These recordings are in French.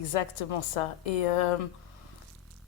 exactement ça.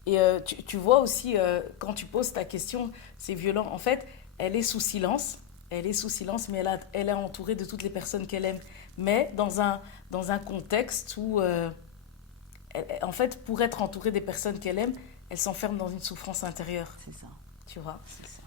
Tu vois aussi, quand tu poses ta question, c'est violent. En fait, elle est sous silence. Elle est sous silence, mais elle est entourée de toutes les personnes qu'elle aime. Mais dans un contexte où, en fait, pour être entourée des personnes qu'elle aime, elle s'enferme dans une souffrance intérieure. C'est ça, Tu vois. c'est ça.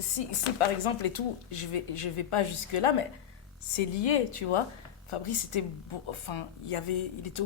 Si par exemple, et tout, je vais pas jusque-là, mais c'est lié, tu vois. Fabrice était, enfin, il était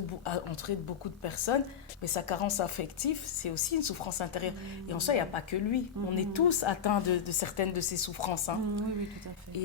entouré de beaucoup de personnes, mais sa carence affective, c'est aussi une souffrance intérieure. Et en soi, il n'y a pas que lui. On est tous atteints de certaines de ces souffrances, hein. Oui, oui, tout à fait.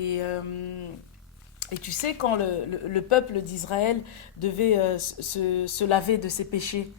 Et tu sais, quand le peuple d'Israël devait se laver de ses péchés,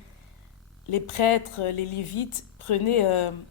les prêtres, les lévites prenaient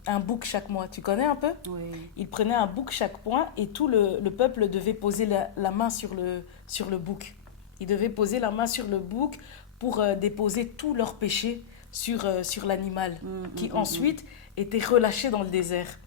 un bouc chaque mois. Tu connais un peu? Oui. Ils prenaient un bouc chaque mois et tout le peuple devait poser la main sur le bouc. Ils devaient poser la main sur le bouc pour déposer tous leurs péchés sur l'animal, qui ensuite était relâché dans le désert.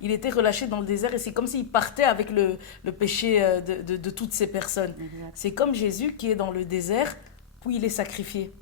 Il était relâché dans le désert et c'est comme s'il partait avec le péché de toutes ces personnes. Exact. C'est comme Jésus qui est dans le désert, puis il est sacrifié.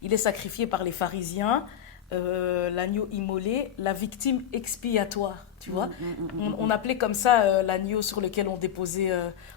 Il est sacrifié par les pharisiens, l'agneau immolé, la victime expiatoire, tu vois. On appelait comme ça l'agneau sur lequel on déposait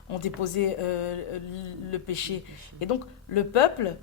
le péché. Et donc, le peuple,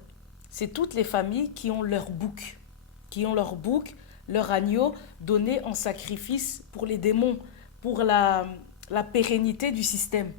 c'est toutes les familles qui ont leur bouc, leur agneau donné en sacrifice pour les démons, pour la pérennité du système.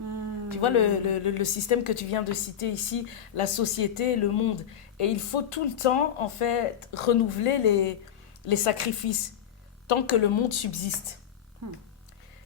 Tu vois, le système que tu viens de citer ici, la société, le monde. Et il faut tout le temps, en fait, renouveler les sacrifices tant que le monde subsiste.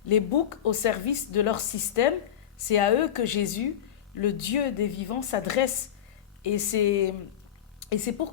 Les boucs au service de leur système, c'est à eux que Jésus, le Dieu des vivants, s'adresse. Et c'est c'est pour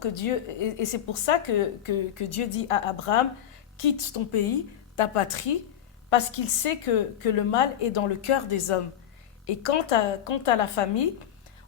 ça que Dieu dit à Abraham, quitte ton pays, ta patrie, parce qu'il sait que le mal est dans le cœur des hommes. Et quant à la famille,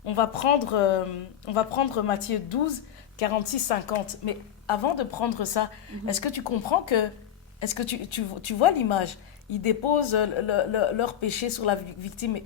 on va prendre Matthieu 12, 46, 50. Mais avant de prendre ça, est-ce que tu comprends que... Est-ce que tu vois l'image? Ils déposent leur péché sur la victime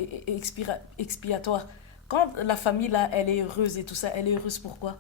expiatoire. Quand la famille, là, elle est heureuse et tout ça, elle est heureuse pourquoi?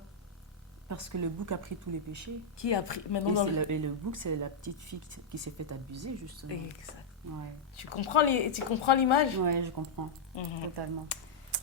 Parce que le bouc a pris tous les péchés. Qui a pris... Et, Maintenant, dans et le bouc, c'est la petite fille qui s'est fait abuser, justement. Exact. Ouais. Tu comprends l'image? Ouais, je comprends. Mhm. Totalement.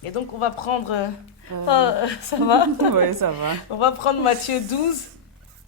Et donc, on va prendre... ça va? Ouais, ça va. On va prendre Matthieu 12,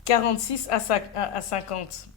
46 à 50.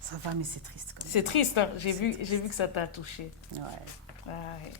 Ça va, mais c'est triste quand même. C'est triste, hein? J'ai vu que ça t'a touché. Ouais. Ouais.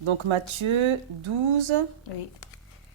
Donc Matthieu 12, Oui,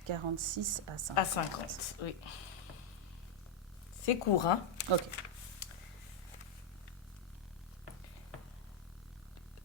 46 à 50. à 50, oui. C'est court, hein? Ok.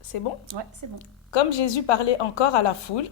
C'est bon? Ouais, c'est bon. Comme Jésus parlait encore à la foule,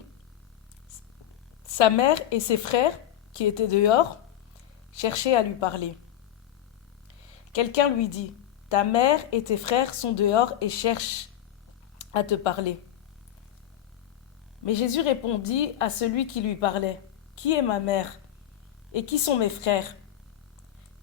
sa mère et ses frères, qui étaient dehors, cherchaient à lui parler. Quelqu'un lui dit, ta mère et tes frères sont dehors et cherchent à te parler. Mais Jésus répondit à celui qui lui parlait, qui est ma mère et qui sont mes frères?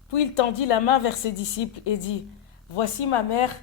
Puis il tendit la main vers ses disciples et dit, voici ma mère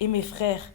et mes frères.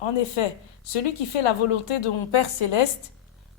En effet, celui qui fait la volonté de mon Père céleste,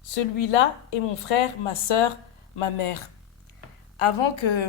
celui-là est mon frère, ma sœur, ma mère. Avant que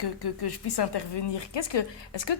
je puisse intervenir, est-ce que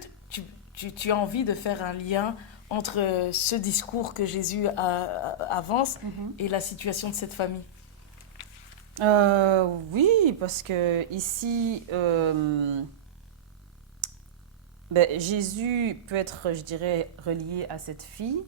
tu as envie de faire un lien entre ce discours que Jésus avance et la situation de cette famille? Oui, parce que ici, Jésus peut être, je dirais, relié à cette fille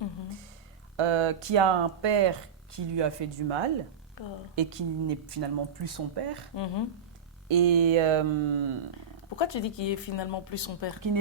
qui a un père qui lui a fait du mal et qui n'est finalement plus son père. Et Pourquoi tu dis qu'il est finalement plus son père? qui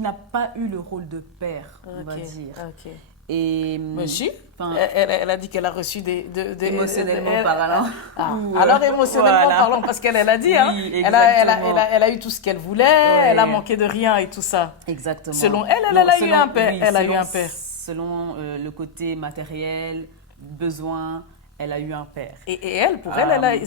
n'a pas eu le rôle de père, on va dire. Ok. Et Mais si, enfin, elle a dit qu'elle a reçu émotionnellement parlant. Alors émotionnellement Voilà. parlant, parce qu'elle a dit, hein, Oui, elle a exactement. eu tout ce qu'elle voulait, Ouais. elle a manqué de rien et tout ça. Exactement. Selon elle, elle Non, a eu un père. oui, Elle a eu selon- un père. Selon le côté matériel, besoin, elle a eu un père. Et elle, pour elle,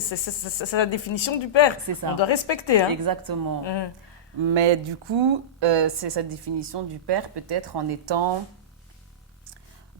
c'est la définition du père. C'est ça. On doit respecter. Hein. Exactement. Mhm. Mais du coup, c'est sa définition du père peut-être en étant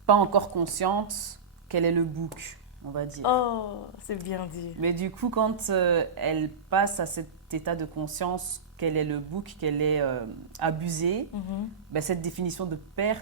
pas encore consciente qu'elle est le bouc. on va dire. Oh, c'est bien dit. Mais du coup, quand elle passe à cet état de conscience qu'elle est le bouc, qu'elle est abusée, ben, cette définition de père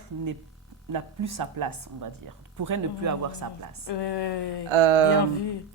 n'a plus sa place, on va dire. Pourrait ne plus avoir sa place. Bien vu.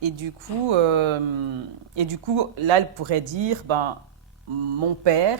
Et du coup, là, elle pourrait dire, ben, mon père,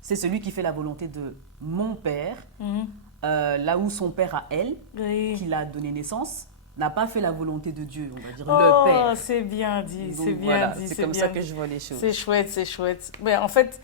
c'est celui qui fait la volonté de mon père, là où son père à elle, qui l'a donné naissance, n'a pas fait la volonté de Dieu, on va dire, le père. Oh, c'est bien dit, Donc, c'est bien voilà, dit. c'est comme ça que je vois les choses. C'est chouette, c'est chouette. Mais en fait,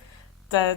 t'as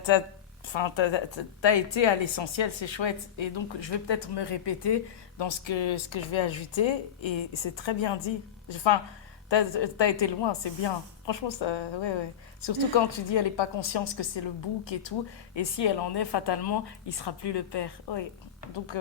été à l'essentiel, c'est chouette. Et donc, je vais peut-être me répéter dans ce que je vais ajouter. Et c'est très bien dit. Enfin, t'as été loin, c'est bien. Franchement, ça, ouais. Surtout quand tu dis elle n'est pas consciente que c'est le bouc et tout. Et si elle en est, fatalement, il ne sera plus le père. Oui. Donc,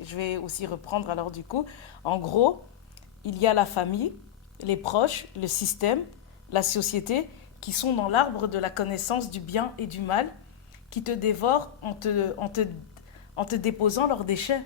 je vais aussi reprendre. Alors, du coup, en gros, il y a la famille, les proches, le système, la société, qui sont dans l'arbre de la connaissance du bien et du mal, qui te dévorent en te déposant leurs déchets.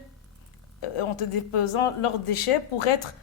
Pour être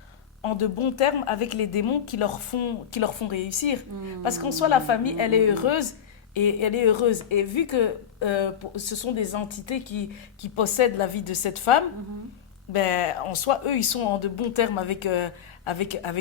en de bons termes avec les démons qui leur font réussir. Parce qu'en soi, la famille, elle est heureuse. Et vu que ce sont des entités qui possèdent la vie de cette femme, ben, en soi, eux, ils sont en de bons termes avec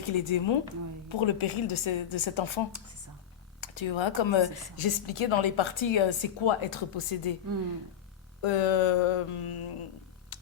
les démons pour le péril de cet enfant. C'est ça. Tu vois, comme j'expliquais dans les parties, c'est quoi être possédé.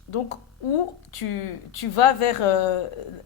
Donc, où tu vas vers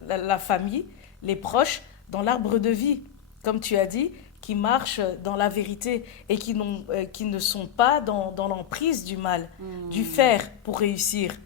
la famille, les proches, dans l'arbre de vie, comme tu as dit, qui marchent dans la vérité et qui ne sont pas dans l'emprise du mal, du faire pour réussir.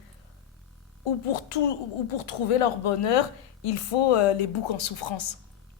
Ou pour trouver leur bonheur, il faut les boucs en souffrance.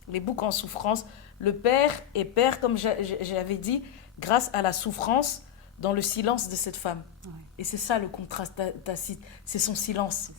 Les boucs en souffrance. Le père est père, comme j'avais dit, grâce à la souffrance dans le silence de cette femme. Ouais. Et c'est ça le contraste tacite, c'est son silence.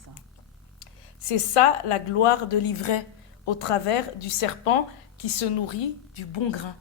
C'est ça la gloire de l'ivraie, au travers du serpent qui se nourrit du bon grain.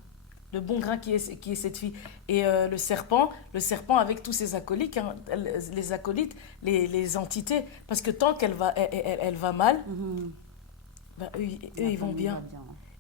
Le bon grain qui est cette fille. Et le serpent avec tous ses acolytes, hein, les acolytes, les entités, parce que tant qu'elle va mal, ben, eux ils vont bien.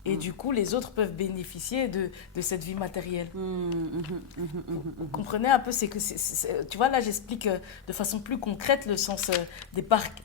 Et du coup, les autres peuvent bénéficier de cette vie matérielle. Vous comprenez un peu, tu vois, là, j'explique de façon plus concrète le sens des pactes.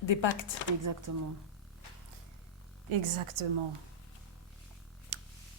Exactement.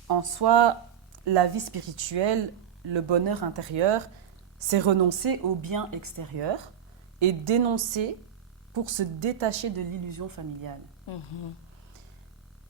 En soi, la vie spirituelle, le bonheur intérieur, c'est renoncer au bien extérieur et dénoncer pour se détacher de l'illusion familiale.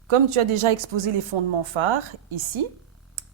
Comme tu as déjà exposé les fondements phares ici,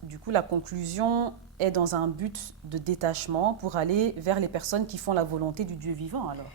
du coup, la conclusion est dans un but de détachement pour aller vers les personnes qui font la volonté du Dieu vivant, alors.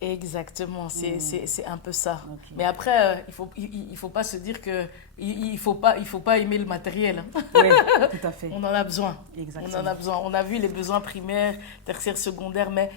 Exactement, c'est un peu ça. Okay. Mais après, il faut pas se dire qu'il faut pas aimer le matériel. Oui, tout à fait. On en a besoin. Exactement. On en a besoin. On a vu les besoins primaires, tertiaires, secondaires, mais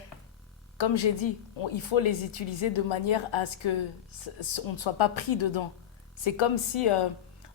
comme j'ai dit, il faut les utiliser de manière à ce qu'on ne soit pas pris dedans. C'est comme si,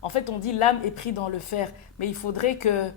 en fait, on dit l'âme est prise dans le fer, mais il faudrait que,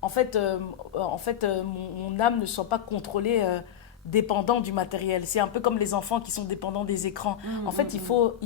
en fait, mon âme ne soit pas contrôlée, dépendant du matériel. C'est un peu comme les enfants qui sont dépendants des écrans. En fait, il faut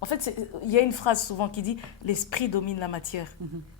en fait, il y a une phrase souvent qui dit l'esprit domine la matière.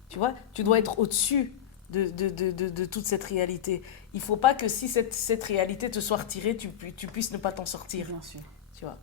Tu vois, tu dois être au-dessus de toute cette réalité. Il ne faut pas que si cette réalité te soit retirée, tu puisses ne pas t'en sortir. Bien sûr. Tu vois.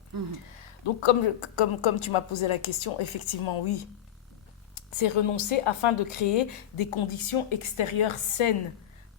Donc, comme tu m'as posé la question, effectivement, oui. C'est renoncer afin de créer des conditions extérieures saines,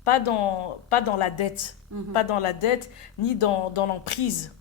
pas dans la dette, pas dans la dette, ni dans l'emprise.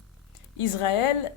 Israël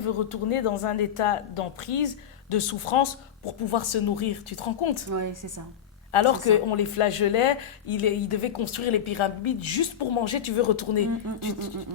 veut retourner dans un état d'emprise, de souffrance, pour pouvoir se nourrir. Tu te rends compte ? Oui, c'est ça. Alors qu'on les flagellait, ils devaient construire les pyramides juste pour manger, tu veux retourner.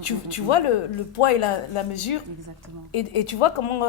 Tu vois le poids et la mesure. Exactement. Et tu vois comment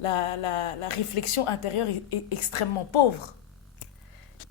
la réflexion intérieure est extrêmement pauvre.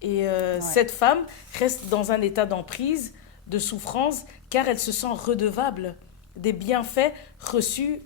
Et cette femme reste dans un état d'emprise, de souffrance, car elle se sent redevable des bienfaits reçus.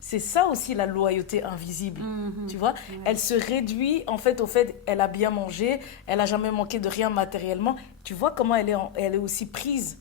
C'est ça aussi la loyauté invisible, tu vois. Elle se réduit en fait au fait, elle a bien mangé, elle n'a jamais manqué de rien matériellement. Tu vois comment elle est aussi prise.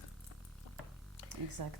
Exact.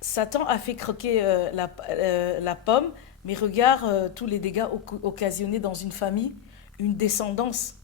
Satan a fait croquer la pomme, mais regarde tous les dégâts occasionnés dans une famille, une descendance.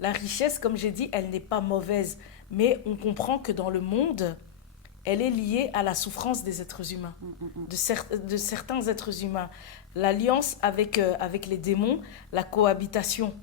La richesse, comme j'ai dit, elle n'est pas mauvaise, mais on comprend que dans le monde, elle est liée à la souffrance des êtres humains, de certains êtres humains. L'alliance avec les démons, la cohabitation.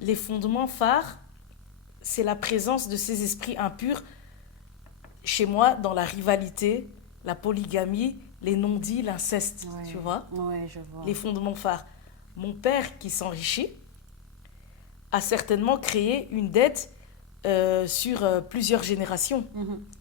Les fondements phares, c'est la présence de ces esprits impurs chez moi dans la rivalité, la polygamie, les non-dits, l'inceste, tu vois. Ouais, je vois. Les fondements phares. Mon père qui s'enrichit a certainement créé une dette sur plusieurs générations.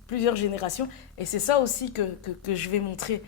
Plusieurs générations. Et c'est ça aussi que je vais montrer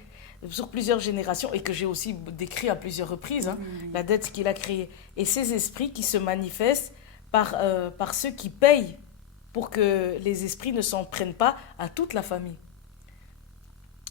sur plusieurs générations et que j'ai aussi décrit à plusieurs reprises, la dette qu'il a créée. Et ces esprits qui se manifestent par ceux qui payent pour que les esprits ne s'en prennent pas à toute la famille.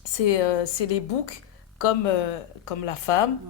C'est les boucs comme la femme,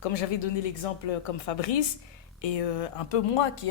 comme j'avais donné l'exemple comme Fabrice, et un peu moi qui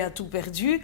a tout perdu,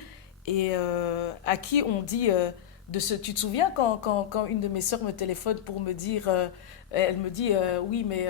et à qui on dit tu te souviens quand une de mes sœurs me téléphone pour me dire, elle me dit oui mais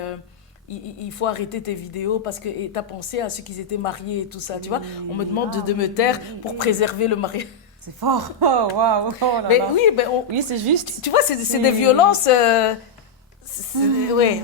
il faut arrêter tes vidéos parce que tu as pensé à ceux qui étaient mariés et tout ça, tu vois, on me demande de me taire pour préserver le mariage. C'est fort. Oh, waouh. Oh là Mais là. Oui, c'est juste. Tu vois, c'est des violences. Ouais,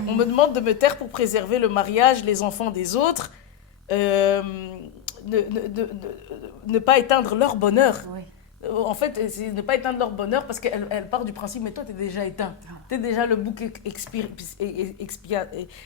on me demande de me taire pour préserver le mariage, les enfants des autres. Ne pas éteindre leur bonheur. Oui. En fait, c'est ne pas éteindre leur bonheur parce qu'elle part du principe, mais toi, tu es déjà éteint. Tu es déjà le bouc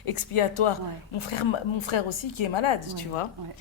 expiatoire. Ouais. Mon frère aussi qui est malade, tu vois. Ouais.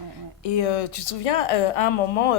Et tu te souviens, à un moment,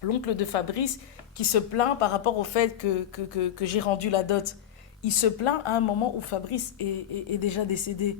l'oncle de Fabrice qui se plaint par rapport au fait que j'ai rendu la dot. Il se plaint à un moment où Fabrice est déjà décédé.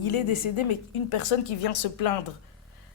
Il est décédé, mais une personne qui vient se plaindre.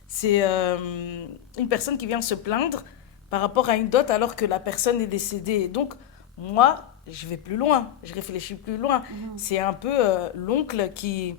C'est une personne qui vient se plaindre par rapport à une dot alors que la personne est décédée. Donc, moi, je vais plus loin, je réfléchis plus loin. C'est un peu l'oncle qui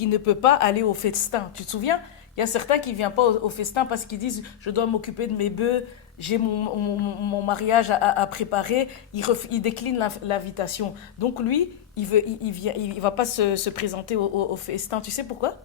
ne peut pas aller au festin. Tu te souviens? Il y a certains qui ne viennent pas au festin parce qu'ils disent « je dois m'occuper de mes bœufs, j'ai mon mariage à préparer ». Il décline l'invitation. Donc lui, il ne va pas se présenter au festin. Tu sais pourquoi?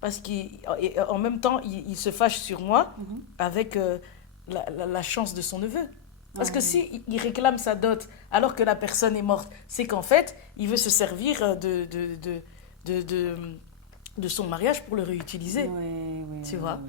Parce qu'en même temps, il se fâche sur moi avec la chance de son neveu. Parce que si il réclame sa dot alors que la personne est morte, c'est qu'en fait, il veut se servir de son mariage pour le réutiliser. Tu vois.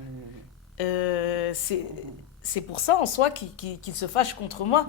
C'est pour ça en soi qu'il se fâche contre moi.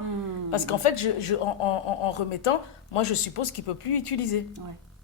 Parce qu'en fait, en remettant, moi je suppose qu'il ne peut plus utiliser.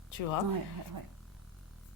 Tu vois.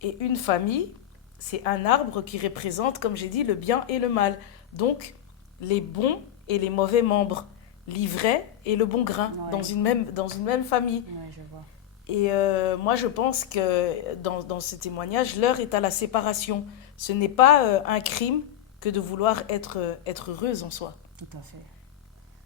Et une famille, c'est un arbre qui représente, comme j'ai dit, le bien et le mal. Donc, les bons et les mauvais membres, l'ivraie et le bon grain, dans une même famille. Je vois. Et moi, je pense que dans ce témoignage, l'heure est à la séparation. Ce n'est pas un crime que de vouloir être heureuse en soi. Tout à fait.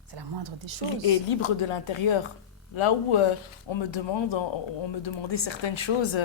C'est la moindre des choses. Et libre de l'intérieur. Là où on me demandait certaines choses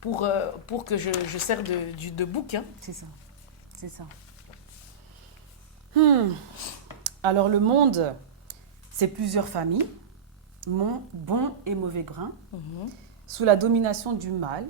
pour que je sers de bouc. Hein. C'est ça. Alors, le monde, c'est plusieurs familles. Bon et mauvais grain, sous la domination du mal,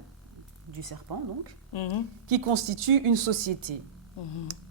du serpent donc, qui constitue une société.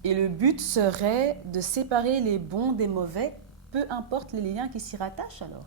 Et le but serait de séparer les bons des mauvais, peu importe les liens qui s'y rattachent alors.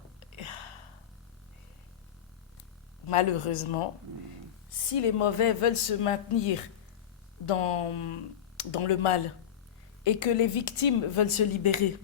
Malheureusement, si les mauvais veulent se maintenir dans le mal et que les victimes veulent se libérer,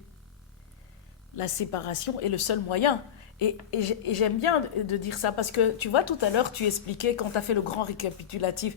la séparation est le seul moyen. Et j'aime bien de dire ça parce que, tu vois, tout à l'heure, tu expliquais, quand tu as fait le grand récapitulatif,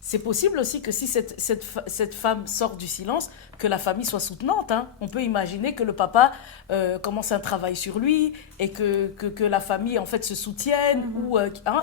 c'est possible aussi que si cette femme sort du silence, que la famille soit soutenante. Hein. On peut imaginer que le papa commence un travail sur lui et que la famille, en fait, se soutienne ou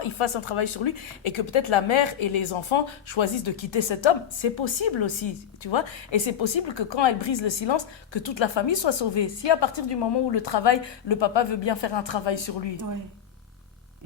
il fasse un travail sur lui et que peut-être la mère et les enfants choisissent de quitter cet homme. C'est possible aussi, tu vois. Et c'est possible que quand elle brise le silence, que toute la famille soit sauvée. Si à partir du moment où le papa veut bien faire un travail sur lui. Oui.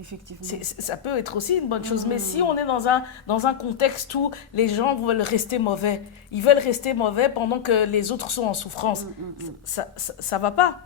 Effectivement. Ça peut être aussi une bonne chose. Mais si on est dans un contexte où les gens veulent rester mauvais, ils veulent rester mauvais pendant que les autres sont en souffrance, ça va pas.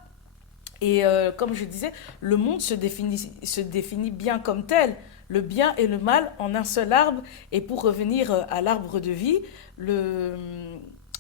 Et comme je disais, le monde se définit bien comme tel. Le bien et le mal en un seul arbre. Et pour revenir à l'arbre de vie,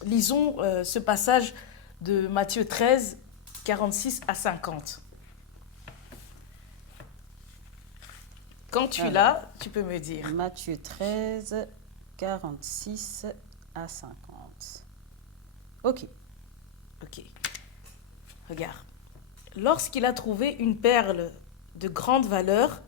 lisons ce passage de Matthieu 13, 46 à 50. Quand tu l'as, tu peux me dire. Matthieu 13, 46 à 50. Ok. Regarde. Lorsqu'il a trouvé une perle de grande valeur,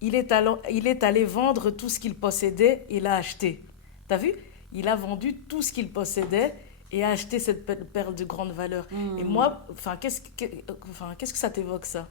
il est allé vendre tout ce qu'il possédait et l'a acheté. T'as vu? Il a vendu tout ce qu'il possédait et a acheté cette perle de grande valeur. Et moi, qu'est-ce que ça t'évoque, ça?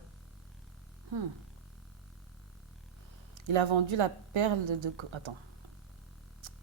Il a vendu la perle de... Attends.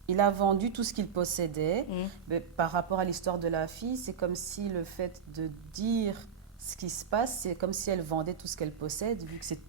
Il a vendu tout ce qu'il possédait. Mais par rapport à l'histoire de la fille, c'est comme si le fait de dire ce qui se passe, c'est comme si elle vendait tout ce qu'elle possède, vu que c'est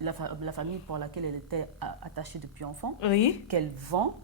la famille pour laquelle elle était attachée depuis enfant, qu'elle vend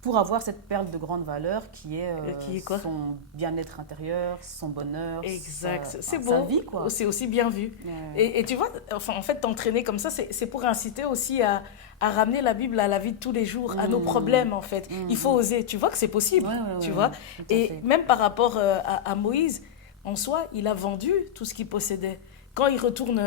pour avoir cette perle de grande valeur qui est quoi? Son bien-être intérieur, son bonheur, exact. C'est beau. Sa vie, quoi. C'est aussi bien vu. Et tu vois, en fait, t'entraîner comme ça, c'est pour inciter aussi à ramener la Bible à la vie de tous les jours, à nos problèmes, en fait. Il faut oser. Tu vois que c'est possible, tu vois. Et même par rapport à Moïse, en soi, il a vendu tout ce qu'il possédait. Quand il retourne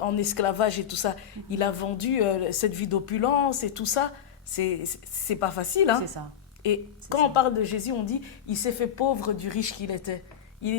en esclavage et tout ça, il a vendu cette vie d'opulence et tout ça. C'est pas facile, hein. C'est ça. Et quand on parle de Jésus, on dit il s'est fait pauvre du riche qu'il était.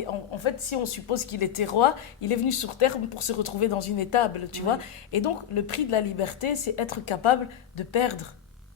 En fait, si on suppose qu'il était roi, il est venu sur terre pour se retrouver dans une étable, tu vois. Et donc, le prix de la liberté, c'est être capable de perdre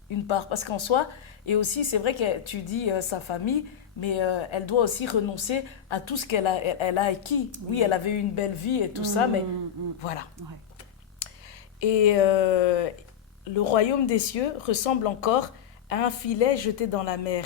une part. Parce qu'en soi, et aussi, c'est vrai que tu dis sa famille, mais elle doit aussi renoncer à tout ce qu'elle a acquis. Oui, elle avait eu une belle vie et tout ça, mais voilà. Et le royaume des cieux ressemble encore à un filet jeté dans la mer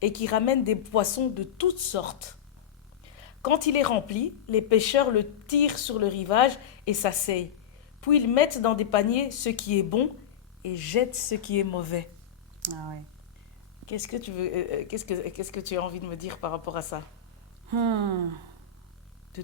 et qui ramène des poissons de toutes sortes. Quand il est rempli, les pêcheurs le tirent sur le rivage et s'asseyent. Puis ils mettent dans des paniers ce qui est bon et jettent ce qui est mauvais. Ah ouais. Qu'est-ce que tu as envie de me dire par rapport à ça? De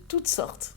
toutes sortes.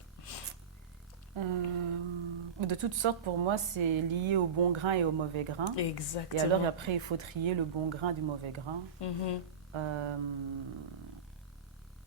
De toutes sortes, pour moi, c'est lié au bon grain et au mauvais grain. Exactement. Et alors, après, il faut trier le bon grain du mauvais grain.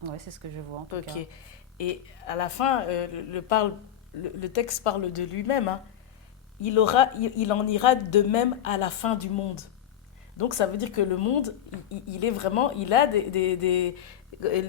Ouais, c'est ce que je vois, en tout cas. Et à la fin, le texte parle de lui-même. Hein. Il en ira de même à la fin du monde. Donc, ça veut dire que le monde, il est vraiment... Il a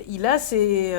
il a ses...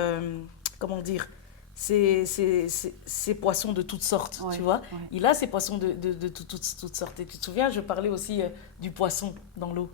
comment dire, ces poissons de toutes sortes, tu vois. Il a ces poissons de toutes sortes. Et tu te souviens, je parlais aussi du poisson dans l'eau.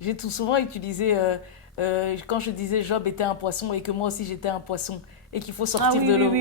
J'ai tout souvent utilisé, quand je disais Job était un poisson et que moi aussi j'étais un poisson et qu'il faut sortir de l'eau,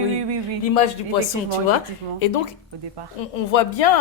l'image du poisson, tu vois. Et donc, au départ, on voit bien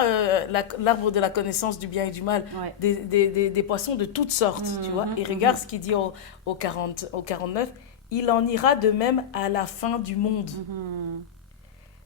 l'arbre de la connaissance du bien et du mal, des poissons de toutes sortes, tu vois. Et regarde ce qu'il dit au 49. Il en ira de même à la fin du monde.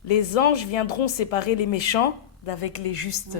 Les anges viendront séparer les méchants d'avec les justes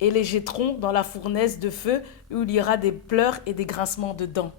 et les jetteront dans la fournaise de feu où il y aura des pleurs et des grincements de dents.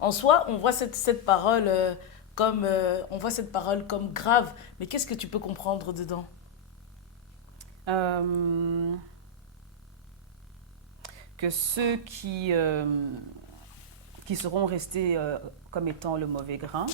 En soi, on voit cette parole comme grave. Mais qu'est-ce que tu peux comprendre dedans? Que ceux qui seront restés comme étant le mauvais grain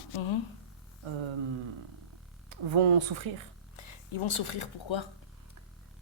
vont souffrir. Ils vont souffrir pourquoi?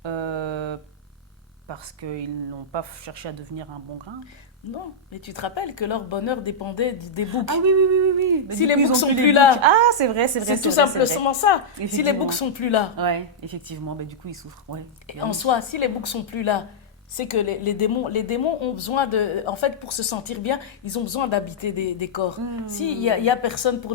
Parce qu'ils n'ont pas cherché à devenir un bon grain. Non, mais tu te rappelles que leur bonheur dépendait des boucs. Ah oui. Si les boucs sont plus là. Ah, c'est vrai. C'est tout simplement ça. Si les boucs sont plus là. Ouais, effectivement, du coup, ils souffrent. Et en soi, si les boucs sont plus là, c'est que les démons ont besoin de... En fait, pour se sentir bien, ils ont besoin d'habiter des corps. S'il n'y a personne pour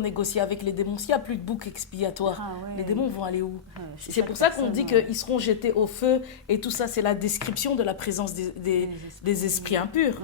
négocier avec les démons, s'il n'y a plus de bouc expiatoire, les démons vont aller où? C'est pour ça qu'on dit qu'ils seront jetés au feu et tout ça, c'est la description de la présence des esprits impurs.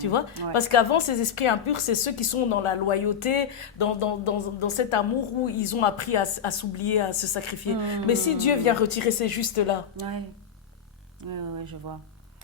Tu vois? Parce qu'avant, ces esprits impurs, c'est ceux qui sont dans la loyauté, dans cet amour où ils ont appris à s'oublier, à se sacrifier. Mais si Dieu vient retirer ces justes-là... Ouais, je vois.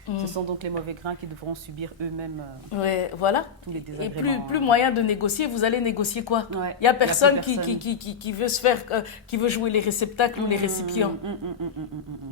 Ce sont donc les mauvais grains qui devront subir eux-mêmes ouais, voilà. tous les Et désagréments. plus moyen de négocier, vous allez négocier quoi? Ouais. Il n'y a personne plus personne. qui veut se faire, qui veut jouer les réceptacles ou les récipients.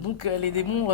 Donc les démons,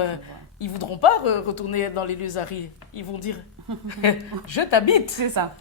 ils ne voudront pas retourner dans les lieux arides. Ils vont dire, je t'habite. C'est ça.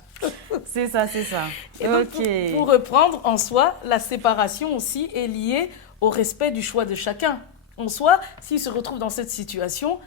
C'est ça, c'est ça. Et donc, pour reprendre, en soi, la séparation aussi est liée au respect du choix de chacun. En soi, s'ils se retrouvent dans cette situation,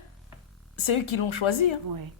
c'est eux qui l'ont choisi. Hein. Oui,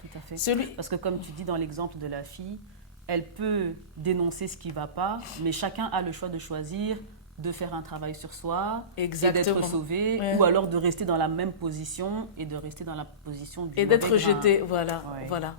tout à fait. Parce que comme tu dis dans l'exemple de la fille, elle peut dénoncer ce qui ne va pas, mais chacun a le choix de choisir de faire un travail sur soi et d'être sauvé, ou alors de rester dans la même position et de rester dans la position du et d'être mauvais grain. jeté, voilà, voilà.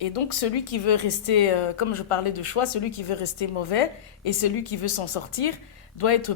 Et donc, celui qui veut rester, comme je parlais de choix, celui qui veut rester mauvais et celui qui veut s'en sortir doit être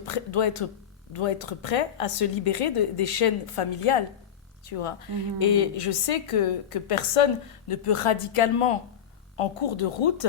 prêt à se libérer des chaînes familiales, tu vois. Et je sais que personne ne peut radicalement, en cours de route,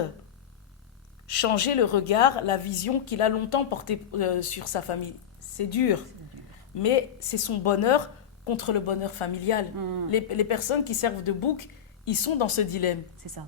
changer le regard, la vision qu'il a longtemps portée sur sa famille. C'est dur, mais c'est son bonheur contre le bonheur familial. Les personnes qui servent de bouc, ils sont dans ce dilemme. C'est ça.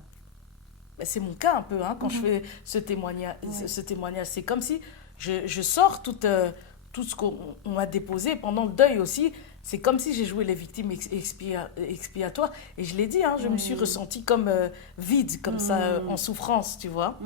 Ben, c'est mon cas un peu, hein, quand je fais ce témoignage. C'est comme si je sors tout ce qu'on m'a déposé pendant le deuil aussi. C'est comme si j'ai joué les victimes expiatoires. Et je l'ai dit, hein, je me suis ressentie comme vide, comme ça, en souffrance, tu vois.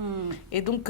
Et donc,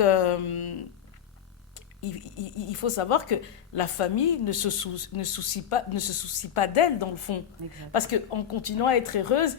il faut savoir que la famille ne se soucie pas d'elle, dans le fond. Exact. Parce qu'en continuant à être heureuse,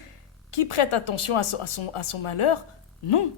qui prête attention à son malheur? Non,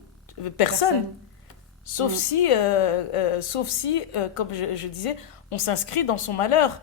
personne. Sauf si, comme je disais, on s'inscrit dans son malheur.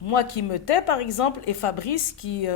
Moi qui me tais, par exemple, et Fabrice qui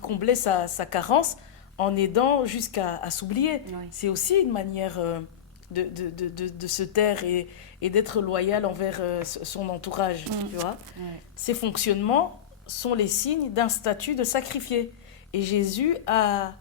comblait sa carence en aidant jusqu'à s'oublier. Oui. C'est aussi une manière de se taire et d'être loyal envers son entourage, tu vois. Ouais. Ces fonctionnements sont les signes d'un statut de sacrifié. Et Jésus a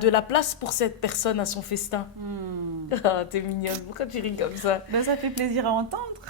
de la place pour cette personne à son festin. Ah, t'es mignonne, pourquoi tu ris comme ça? Ben, ça fait plaisir à entendre.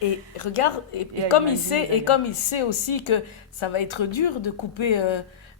Et regarde, et comme il sait aussi que ça va être dur de couper,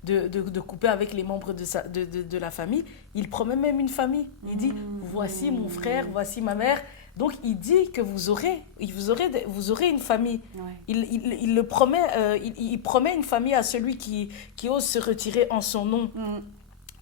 de couper avec les membres de la famille, il promet même une famille. Il dit, voici mon frère, voici ma mère. Donc il dit que vous aurez une famille. Ouais. Il le promet, il promet une famille à celui qui ose se retirer en son nom.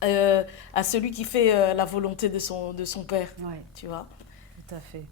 À celui qui fait la volonté de son père, tu vois. Tout à fait.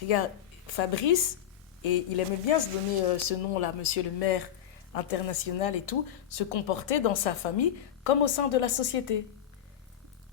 Regarde, Fabrice, et il aimait bien se donner ce nom-là, monsieur le maire international et tout, se comportait dans sa famille comme au sein de la société.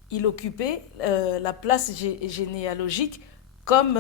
Il occupait la place généalogique comme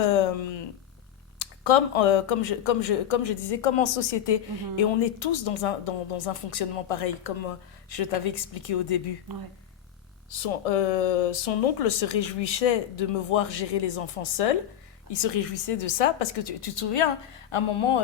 je disais, comme en société. Et on est tous dans un fonctionnement pareil, comme je t'avais expliqué au début. Ouais. Son oncle se réjouissait de me voir gérer les enfants seul. Il se réjouissait de ça parce que tu te souviens, hein, à un moment,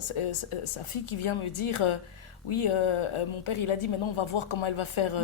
sa fille qui vient me dire oui, mon père il a dit maintenant on va voir comment elle va faire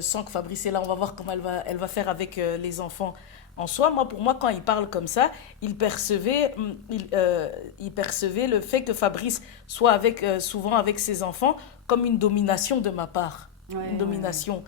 sans que Fabrice est là, on va voir comment elle va faire avec les enfants. En soi, pour moi, quand il parle comme ça, il percevait le fait que Fabrice soit souvent avec ses enfants comme une domination de ma part. Une domination.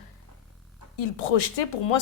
Il projetait pour moi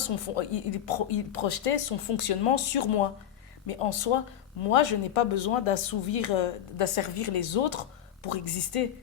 il projetait son fonctionnement sur moi. Mais en soi, moi, je n'ai pas besoin d'asservir les autres pour exister.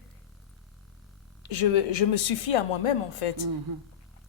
Je me suffis à moi-même, en fait.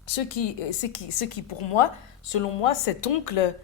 Ce qui, pour moi, selon moi, cet oncle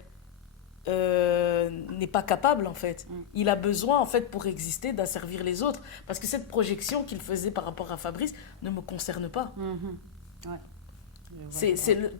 n'est pas capable, en fait. Il a besoin, en fait, pour exister, d'asservir les autres. Parce que cette projection qu'il faisait par rapport à Fabrice ne me concerne pas.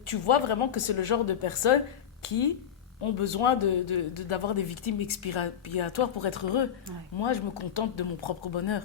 Tu vois vraiment que c'est le genre de personnes qui ont besoin d'avoir des victimes expiatoires pour être heureux. Moi, je me contente de mon propre bonheur.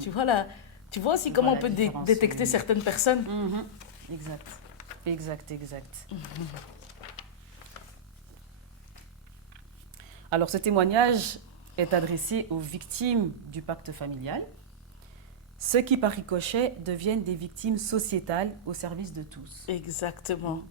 Tu vois là, tu vois aussi comment on peut détecter certaines personnes. Exact. Alors, ce témoignage est adressé aux victimes du pacte familial, ceux qui, par ricochet, deviennent des victimes sociétales au service de tous. Exactement.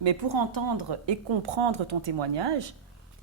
Mais pour entendre et comprendre ton témoignage,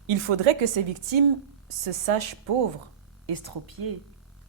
il faudrait que ces victimes se sachent pauvres, estropiées,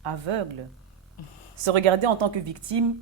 aveugles. se regarder en tant que victime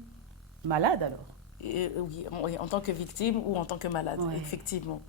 malade alors. Oui, en tant que victime ou en tant que malade, Ouais. effectivement.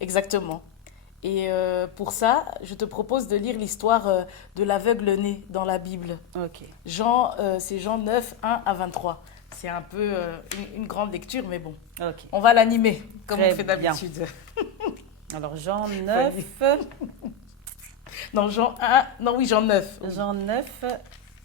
Exactement. Et pour ça, je te propose de lire l'histoire de l'aveugle-né dans la Bible. Ok. C'est Jean 9, 1 à 23. C'est un peu une grande lecture, mais bon, Ok. on va l'animer comme Très on fait bien. d'habitude. Alors Jean 9, Non, Jean 1, non oui, Jean 9. Oui. Jean 9,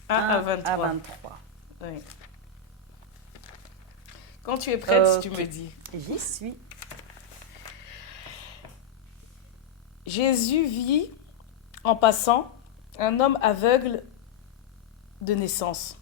1 à 1 23. à 23. Oui. Quand tu es prête, tu Ok. me dis. J'y suis. Jésus vit, en passant, un homme aveugle de naissance.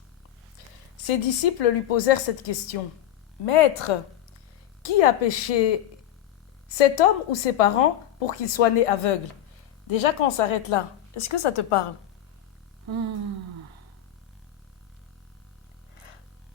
Ses disciples lui posèrent cette question. Maître, qui a péché, cet homme ou ses parents, pour qu'il soit né aveugle? Déjà, quand on s'arrête là, est-ce que ça te parle?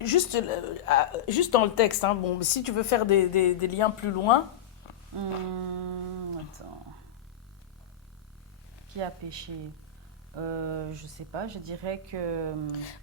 Juste dans le texte, hein, bon, si tu veux faire des liens plus loin, Attends. Qui a péché? Je sais pas, je dirais que...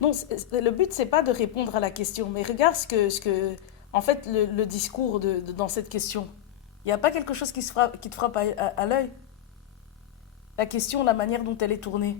non, le but, c'est pas de répondre à la question, mais regarde en fait, le discours dans cette question. Il n'y a pas quelque chose qui te frappe à l'œil? La question, la manière dont elle est tournée.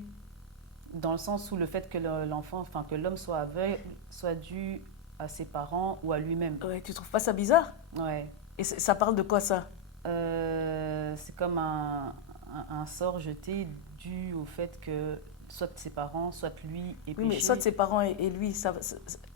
Dans le sens où le fait que l'enfant, enfin que l'homme soit aveugle, soit dû à ses parents ou à lui-même. Ouais, tu trouves pas ça bizarre? Ouais. Et ça parle de quoi, ça? C'est comme un sort jeté dû au fait que soit ses parents, soit lui ait péché. Oui, mais soit de ses parents et lui,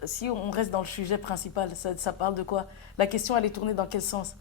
si on reste dans le sujet principal, ça parle de quoi? La question, elle est tournée dans quel sens?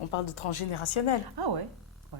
On parle de transgénérationnel. Ah ouais. Ouais,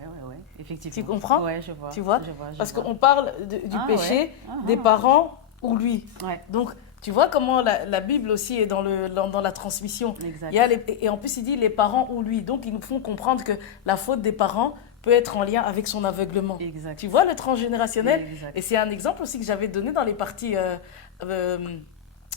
effectivement. Tu comprends? Ouais, je vois. Tu vois? Je vois. Parce qu'on parle du Ah péché ouais. des parents ou lui. Ouais, Donc, tu vois comment la Bible aussi est dans la transmission. exact. Et en plus, il dit les parents ou lui. Donc, ils nous font comprendre que la faute des parents peut être en lien avec son aveuglement. Exact. Tu vois le transgénérationnel? Exact. Et c'est un exemple aussi que j'avais donné dans les parties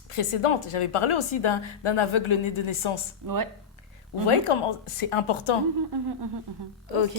précédentes. J'avais parlé aussi d'un aveugle né de naissance. Ouais. Vous voyez comment c'est important? Ok.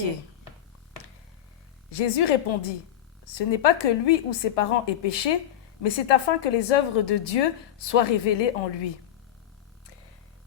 Jésus répondit, ce n'est pas que lui ou ses parents aient péché, mais c'est afin que les œuvres de Dieu soient révélées en lui.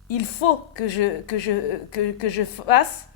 Il faut que je fasse...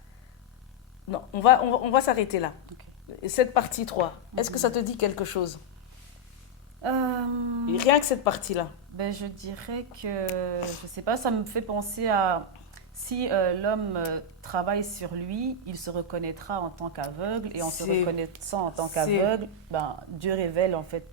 Non, on va s'arrêter là. Ok. Cette partie 3, est-ce que ça te dit quelque chose? Euh, Rien que cette partie-là. Ben, je dirais que, je sais pas, ça me fait penser à si l'homme travaille sur lui, il se reconnaîtra en tant qu'aveugle et en se reconnaissant en tant qu'aveugle, ben, Dieu révèle en fait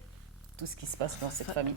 tout ce qui se passe dans cette famille.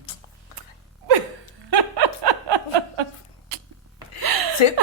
C'est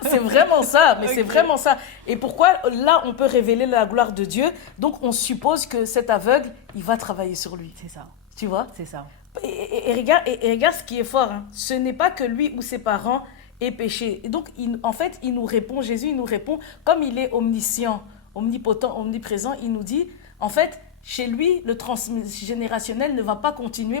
vraiment ça, mais c'est vraiment ça. Et pourquoi là, on peut révéler la gloire de Dieu? Donc, on suppose que cet aveugle, il va travailler sur lui. C'est ça. Tu vois? C'est ça. Et regarde ce qui est fort. Hein. Ce n'est pas que lui ou ses parents aient péché. Et donc, en fait, il nous répond, Jésus, il nous répond, comme il est omniscient, omnipotent, omniprésent, il nous dit, en fait, chez lui, le transgénérationnel ne va pas continuer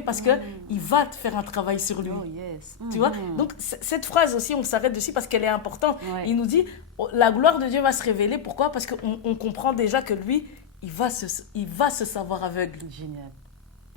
parce qu'il va faire un travail sur lui. Oh yes. Tu vois? Donc, cette phrase aussi, on s'arrête dessus parce qu'elle est importante. Ouais. Il nous dit, la gloire de Dieu va se révéler. Pourquoi? Parce qu'on comprend déjà que lui, il va se savoir aveugle. Génial.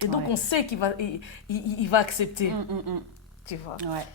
Et donc, Ouais. on sait qu'il va, il va accepter. Tu vois? Ouais.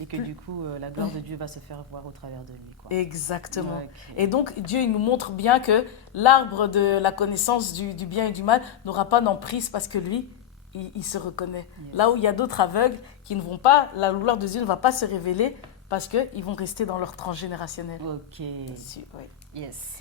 Et que du coup, la gloire de Dieu va se faire voir au travers de lui, quoi. exactement. Ouais, ok. Et donc, Dieu, il nous montre bien que l'arbre de la connaissance du bien et du mal n'aura pas d'emprise parce que lui, il se reconnaît. Yes. Là où il y a d'autres aveugles qui ne vont pas, la gloire de Dieu ne va pas se révéler parce qu'ils vont rester dans leur transgénérationnel. Ok. Oui. Yes.